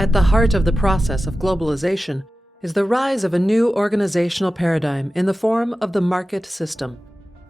At the heart of the process of globalization is the rise of a new organizational paradigm in the form of the market system.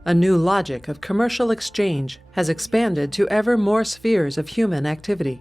A new logic of commercial exchange has expanded to ever more spheres of human activity.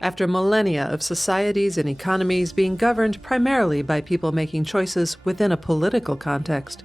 After millennia of societies and economies being governed primarily by people making choices within a political context,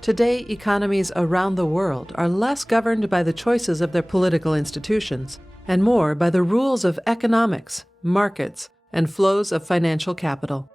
today economies around the world are less governed by the choices of their political institutions and more by the rules of economics, markets, and flows of financial capital.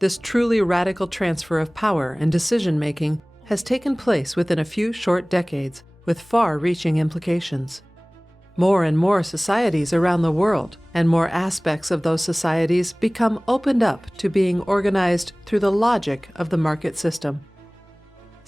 This truly radical transfer of power and decision-making has taken place within a few short decades with far-reaching implications. More and more societies around the world and more aspects of those societies become opened up to being organized through the logic of the market system.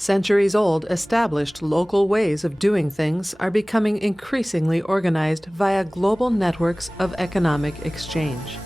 Centuries-old established local ways of doing things are becoming increasingly organized via global networks of economic exchange.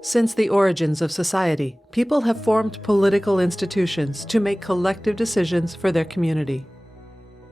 Since the origins of society, people have formed political institutions to make collective decisions for their community.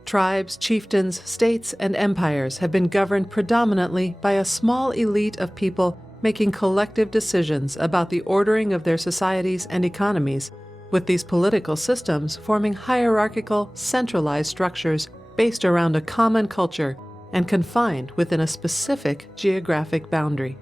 Tribes, chieftains, states, and empires have been governed predominantly by a small elite of people making collective decisions about the ordering of their societies and economies, with these political systems forming hierarchical, centralized structures based around a common culture and confined within a specific geographic boundary.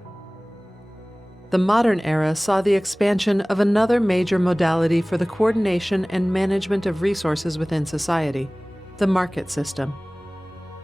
The modern era saw the expansion of another major modality for the coordination and management of resources within society, the market system.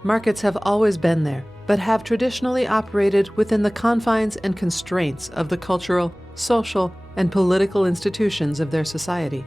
Markets have always been there, but have traditionally operated within the confines and constraints of the cultural, social, and political institutions of their society.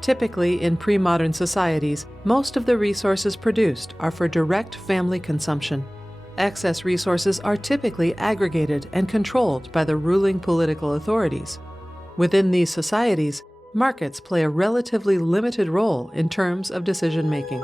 Typically, in pre-modern societies, most of the resources produced are for direct family consumption. Excess resources are typically aggregated and controlled by the ruling political authorities. Within these societies, markets play a relatively limited role in terms of decision-making.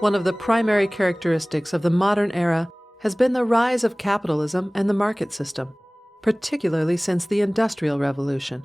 One of the primary characteristics of the modern era has been the rise of capitalism and the market system, particularly since the Industrial Revolution.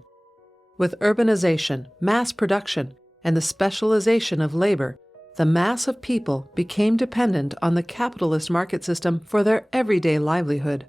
With urbanization, mass production, and the specialization of labor, the mass of people became dependent on the capitalist market system for their everyday livelihood.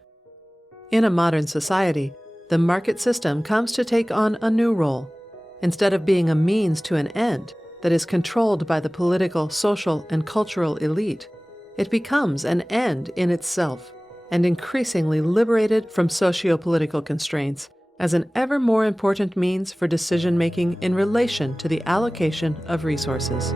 In a modern society, the market system comes to take on a new role. Instead of being a means to an end that is controlled by the political, social, and cultural elite, it becomes an end in itself, and increasingly liberated from socio-political constraints as an ever more important means for decision-making in relation to the allocation of resources.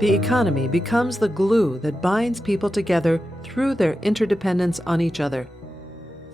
The economy becomes the glue that binds people together through their interdependence on each other.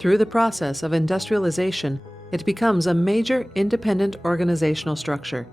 Through the process of industrialization, it becomes a major independent organizational structure.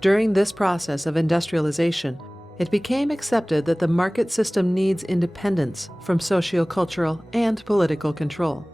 During this process of industrialization, it became accepted that the market system needs independence from socio-cultural and political control.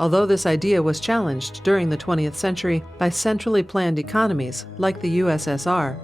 Although this idea was challenged during the 20th century by centrally planned economies like the USSR,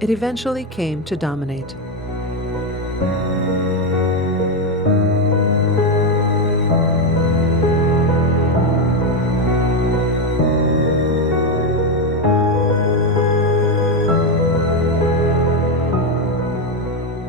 it eventually came to dominate.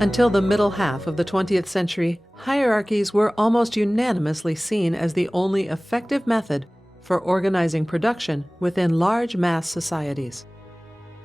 Until the middle half of the 20th century, hierarchies were almost unanimously seen as the only effective method for organizing production within large mass societies.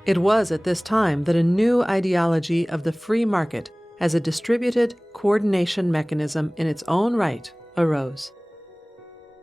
It was at this time that a new ideology of the free market as a distributed coordination mechanism in its own right arose.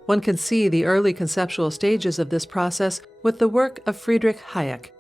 One can see the early conceptual stages of this process with the work of Friedrich Hayek.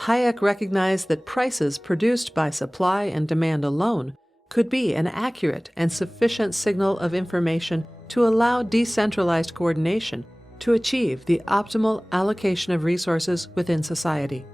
Hayek recognized that prices produced by supply and demand alone could be an accurate and sufficient signal of information to allow decentralized coordination to achieve the optimal allocation of resources within society.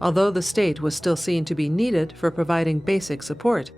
Although the state was still seen to be needed for providing basic support,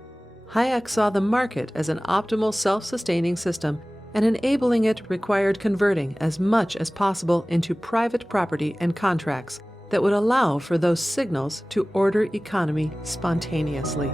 Hayek saw the market as an optimal self-sustaining system, and enabling it required converting as much as possible into private property and contracts that would allow for those signals to order economy spontaneously.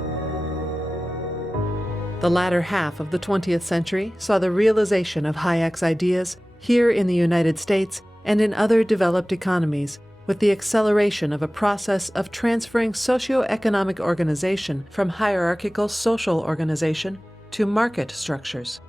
The latter half of the 20th century saw the realization of Hayek's ideas here in the United States and in other developed economies, with the acceleration of a process of transferring socio-economic organization from hierarchical social organization to market structures.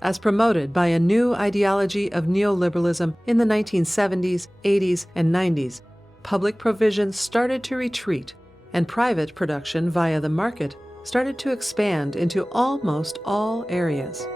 As promoted by a new ideology of neoliberalism in the 1970s, 80s, and 90s, public provision started to retreat, and private production via the market started to expand into almost all areas.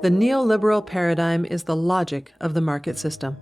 The neoliberal paradigm is the logic of the market system.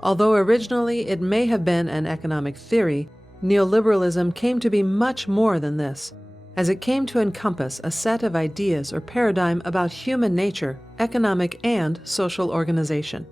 Although originally it may have been an economic theory, neoliberalism came to be much more than this, as it came to encompass a set of ideas or paradigm about human nature, economic and social organization.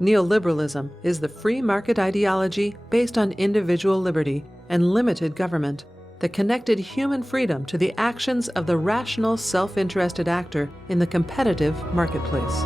Neoliberalism is the free market ideology based on individual liberty and limited government that connected human freedom to the actions of the rational, self-interested actor in the competitive marketplace.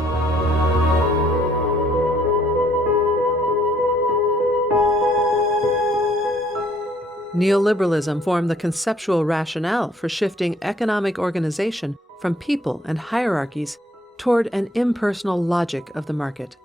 Neoliberalism formed the conceptual rationale for shifting economic organization from people and hierarchies toward an impersonal logic of the market.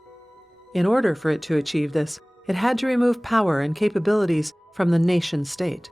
In order for it to achieve this, it had to remove power and capabilities from the nation-state.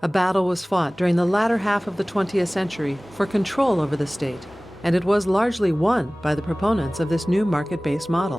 A battle was fought during the latter half of the 20th century for control over the state, and it was largely won by the proponents of this new market-based model.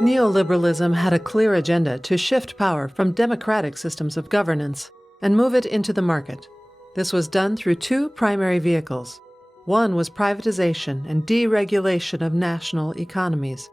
Neoliberalism had a clear agenda to shift power from democratic systems of governance and move it into the market. This was done through two primary vehicles. One was privatization and deregulation of national economies.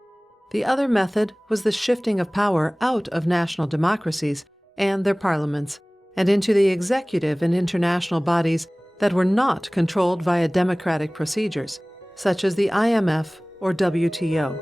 The other method was the shifting of power out of national democracies and their parliaments and into the executive and international bodies that were not controlled via democratic procedures, such as the IMF or WTO.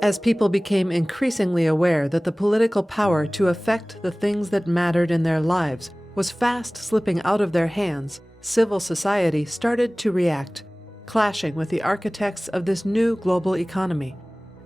As people became increasingly aware that the political power to affect the things that mattered in their lives was fast slipping out of their hands, civil society started to react, clashing with the architects of this new global economy,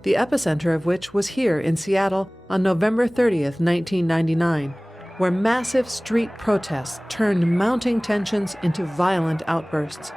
the epicenter of which was here in Seattle on November 30th, 1999, where massive street protests turned mounting tensions into violent outbursts.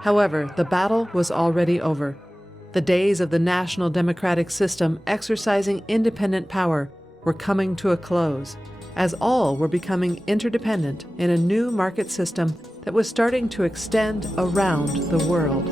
However, the battle was already over. The days of the national democratic system exercising independent power were coming to a close, as all were becoming interdependent in a new market system that was starting to extend around the world.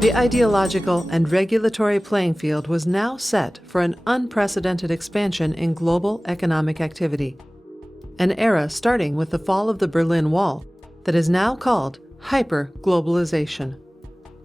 The ideological and regulatory playing field was now set for an unprecedented expansion in global economic activity, an era starting with the fall of the Berlin Wall that is now called hyper-globalization.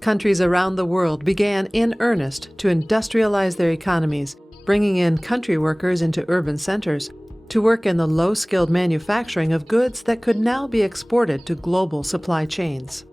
Countries around the world began in earnest to industrialize their economies, bringing in country workers into urban centers to work in the low-skilled manufacturing of goods that could now be exported to global supply chains.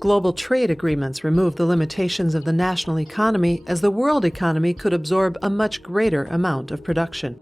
Global trade agreements removed the limitations of the national economy as the world economy could absorb a much greater amount of production.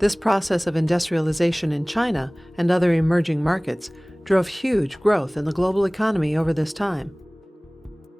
This process of industrialization in China and other emerging markets drove huge growth in the global economy over this time.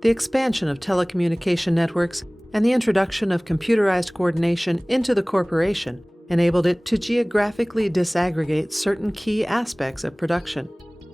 The expansion of telecommunication networks and the introduction of computerized coordination into the corporation enabled it to geographically disaggregate certain key aspects of production.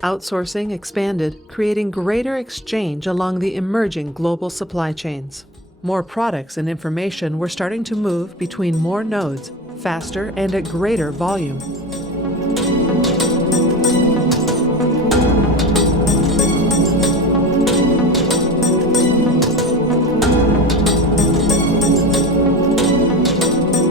Outsourcing expanded, creating greater exchange along the emerging global supply chains. More products and information were starting to move between more nodes, faster and at greater volume.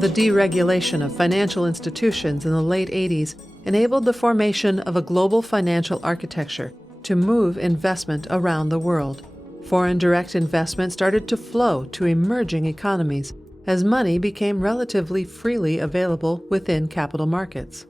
The deregulation of financial institutions in the late 80s enabled the formation of a global financial architecture to move investment around the world. Foreign direct investment started to flow to emerging economies as money became relatively freely available within capital markets.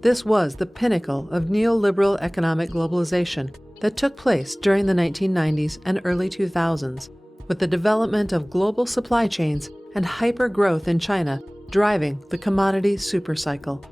This was the pinnacle of neoliberal economic globalization that took place during the 1990s and early 2000s, with the development of global supply chains and hyper-growth in China driving the commodity supercycle.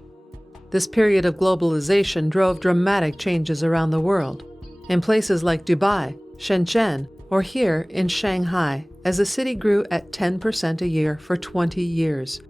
This period of globalization drove dramatic changes around the world, in places like Dubai, Shenzhen, or here in Shanghai, as the city grew at 10% a year for 20 years.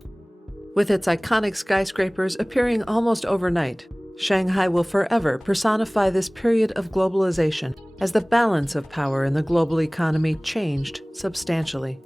With its iconic skyscrapers appearing almost overnight, Shanghai will forever personify this period of globalization as the balance of power in the global economy changed substantially.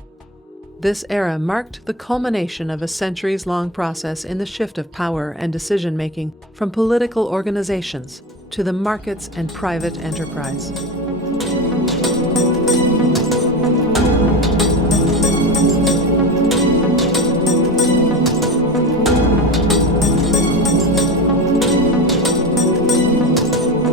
This era marked the culmination of a centuries-long process in the shift of power and decision-making from political organizations to the markets and private enterprise.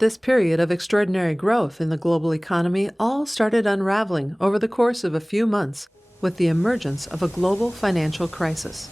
This period of extraordinary growth in the global economy all started unraveling over the course of a few months with the emergence of a global financial crisis.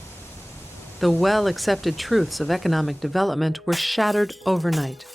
The well-accepted truths of economic development were shattered overnight.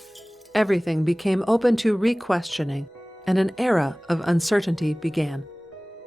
Everything became open to re-questioning, and an era of uncertainty began.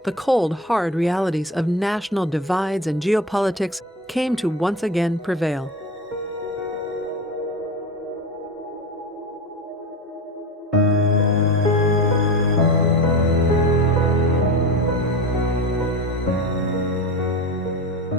The cold, hard realities of national divides and geopolitics came to once again prevail.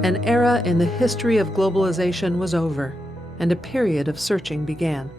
An era in the history of globalization was over, and a period of searching began.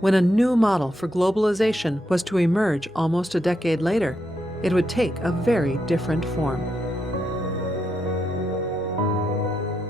When a new model for globalization was to emerge almost a decade later, it would take a very different form.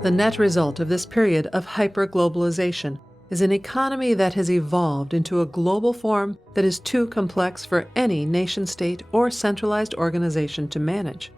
The net result of this period of hyper-globalization is an economy that has evolved into a global form that is too complex for any nation-state or centralized organization to manage.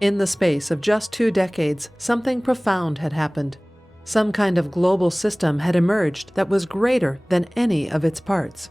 In the space of just 2 decades, something profound had happened. Some kind of global system had emerged that was greater than any of its parts.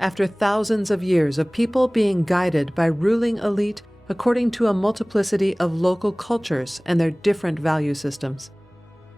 After thousands of years of people being guided by ruling elite according to a multiplicity of local cultures and their different value systems,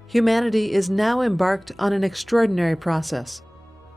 humanity is now embarked on an extraordinary process: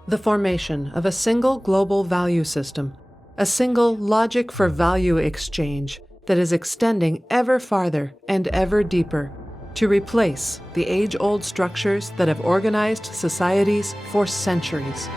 the formation of a single global value system, a single logic for value exchange that is extending ever farther and ever deeper to replace the age-old structures that have organized societies for centuries.